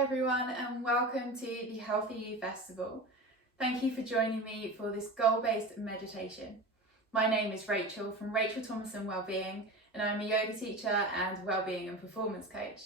Hi everyone and welcome to the Healthy You Festival. Thank you for joining me for this goal-based meditation. My name is Rachel from Thomason, Wellbeing, and I'm a yoga teacher and wellbeing and performance coach.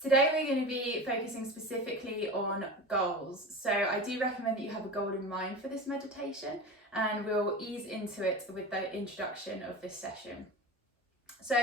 Today we're going to be focusing specifically on goals. So I do recommend that you have a goal in mind for this meditation, and we'll ease into it with the introduction of this session. So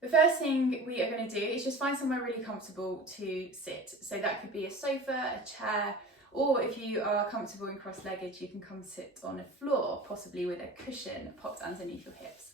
the first thing we are going to do is just find somewhere really comfortable to sit. So that could be a sofa, a chair, or if you are comfortable and cross-legged, you can come sit on a floor, possibly with a cushion popped underneath your hips.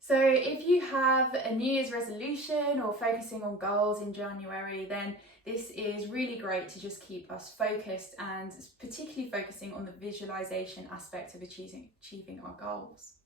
So if you have a New Year's resolution or focusing on goals in January, then this is really great to just keep us focused, and particularly focusing on the visualization aspect of achieving our goals.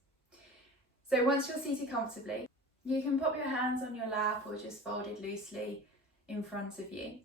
So once you're seated comfortably, you can pop your hands on your lap or just folded loosely in front of you.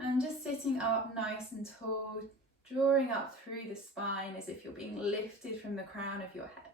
And just sitting up nice and tall, drawing up through the spine as if you're being lifted from the crown of your head.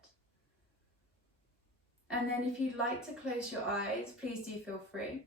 And then if you'd like to close your eyes, please do feel free.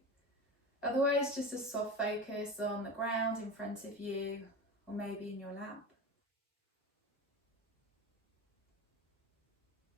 Otherwise, just a soft focus on the ground in front of you or maybe in your lap.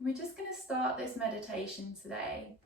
We're just going to start this meditation today,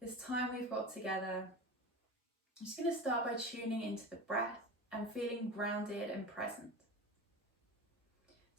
this time we've got together. I'm just going to start by tuning into the breath and feeling grounded and present.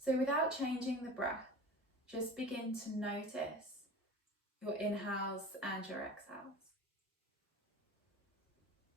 So without changing the breath, just begin to notice your inhales and your exhales.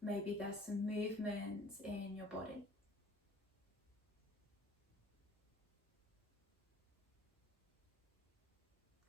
Maybe there's some movement in your body.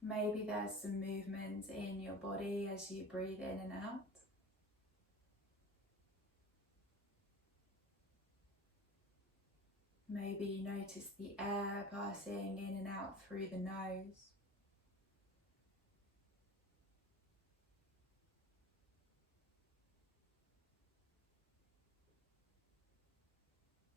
Maybe there's some movement in your body as you breathe in and out. Maybe you notice the air passing in and out through the nose.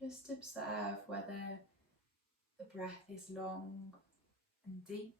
Just observe whether the breath is long and deep.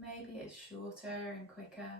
Maybe it's shorter and quicker.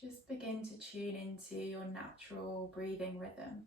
Just begin to tune into your natural breathing rhythm.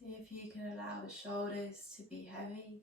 See if you can allow the shoulders to be heavy.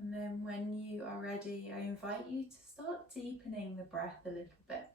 And then when you are ready, I invite you to start deepening the breath a little bit.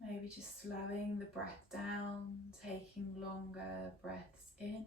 Maybe just slowing the breath down, taking longer breaths in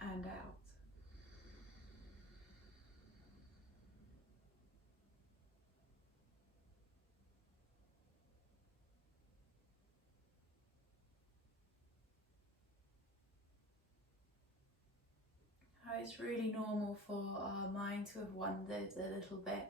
and out. It's really normal for our mind to have wandered a little bit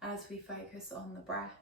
as we focus on the breath.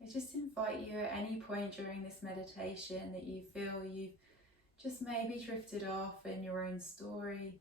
I just invite you at any point during this meditation that you feel you've just maybe drifted off in your own story,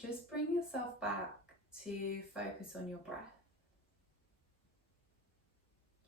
just bring yourself back to focus on your breath.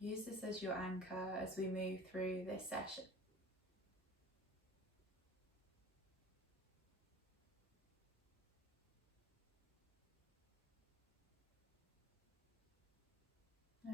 Use this as your anchor as we move through this session.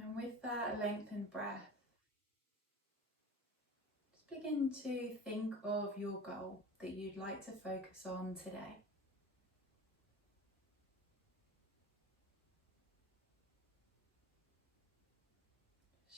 And with that lengthened breath, just begin to think of your goal that you'd like to focus on today.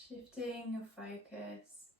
Shifting your focus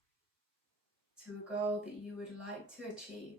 to a goal that you would like to achieve.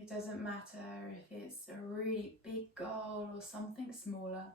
It doesn't matter if it's a really big goal or something smaller.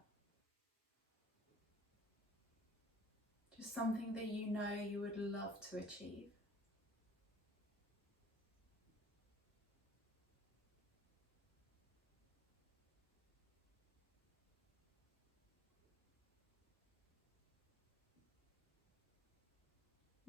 Just something that you know you would love to achieve.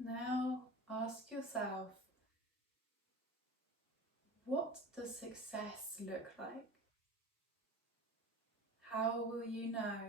Now ask yourself, what does success look like? How will you know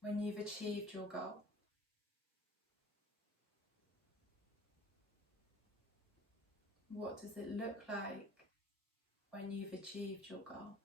when you've achieved your goal? What does it look like when you've achieved your goal?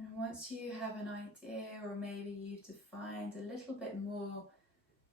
And once you have an idea, or maybe you've defined a little bit more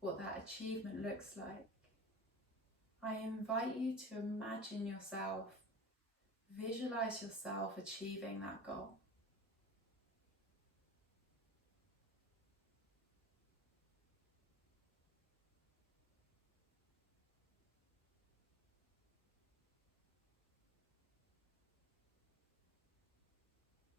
what that achievement looks like, I invite you to imagine yourself, visualize yourself achieving that goal.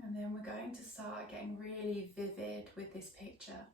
And then we're going to start getting really vivid with this picture.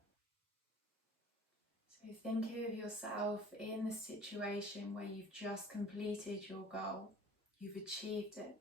So think of yourself in the situation where you've just completed your goal. You've achieved it.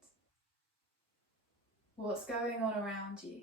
What's going on around you?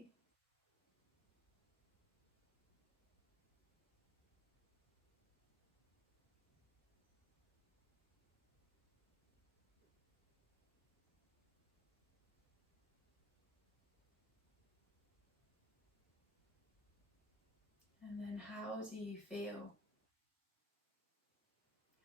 And then how do you feel?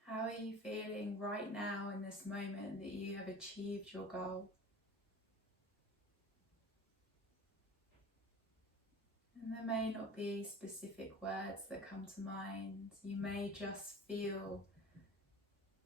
How are you feeling right now in this moment that you have achieved your goal? And there may not be specific words that come to mind. You may just feel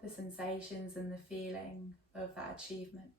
the sensations and the feeling of that achievement.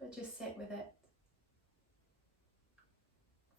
But just sit with it.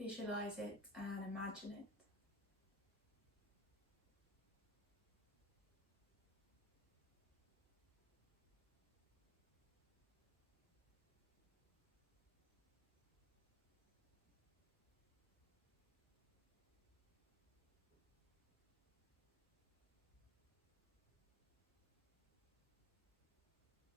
Visualize it and imagine it.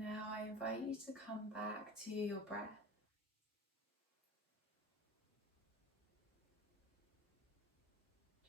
Now I invite you to come back to your breath.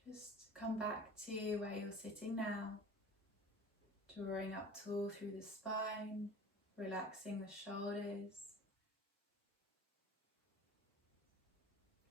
Just come back to where you're sitting now, drawing up tall through the spine, relaxing the shoulders.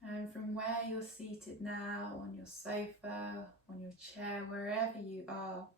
And from where you're seated now, on your sofa, on your chair, wherever you are,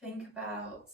think about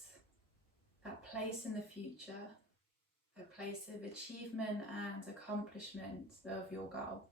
that place in the future, a place of achievement and accomplishment of your goal.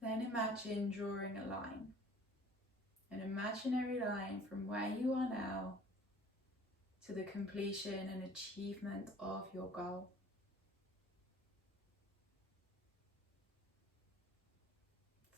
Then imagine drawing a line, an imaginary line from where you are now to the completion and achievement of your goal.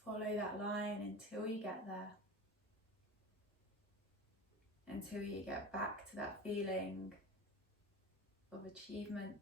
Follow that line until you get there, until you get back to that feeling of achievement,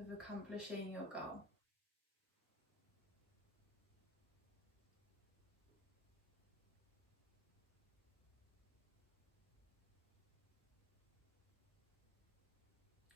of accomplishing your goal.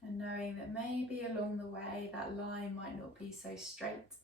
And knowing that maybe along the way that line might not be so straight,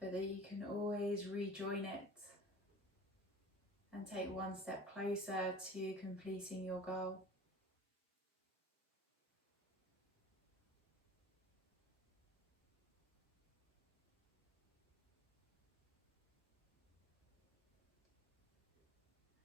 but that you can always rejoin it and take one step closer to completing your goal.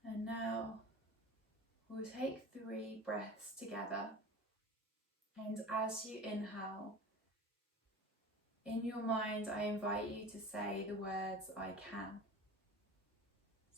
And now we'll take 3 breaths together. And as you inhale, in your mind, I invite you to say the words, I can.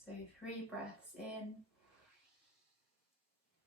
So 3 breaths in,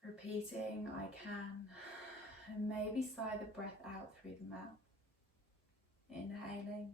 repeating, I can. And maybe sigh the breath out through the mouth. Inhaling.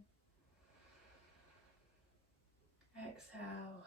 Exhale.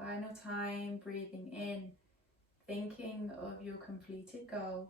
Final time, breathing in, thinking of your completed goal.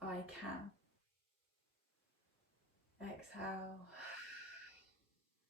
I can. Exhale.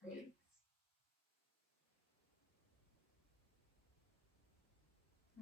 Breathe.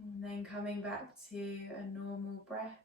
And then coming back to a normal breath.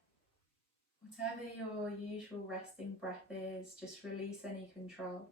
Whatever your usual resting breath is, just release any control.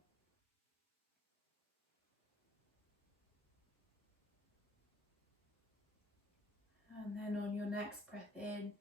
And then on your next breath in,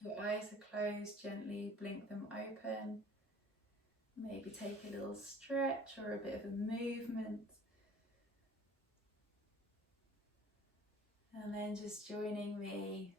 if your eyes are closed, gently blink them open. Maybe take a little stretch or a bit of a movement. And then just joining me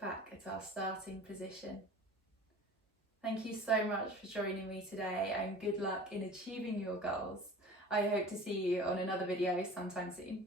back at our starting position. Thank you so much for joining me today, and good luck in achieving your goals. I hope to see you on another video sometime soon.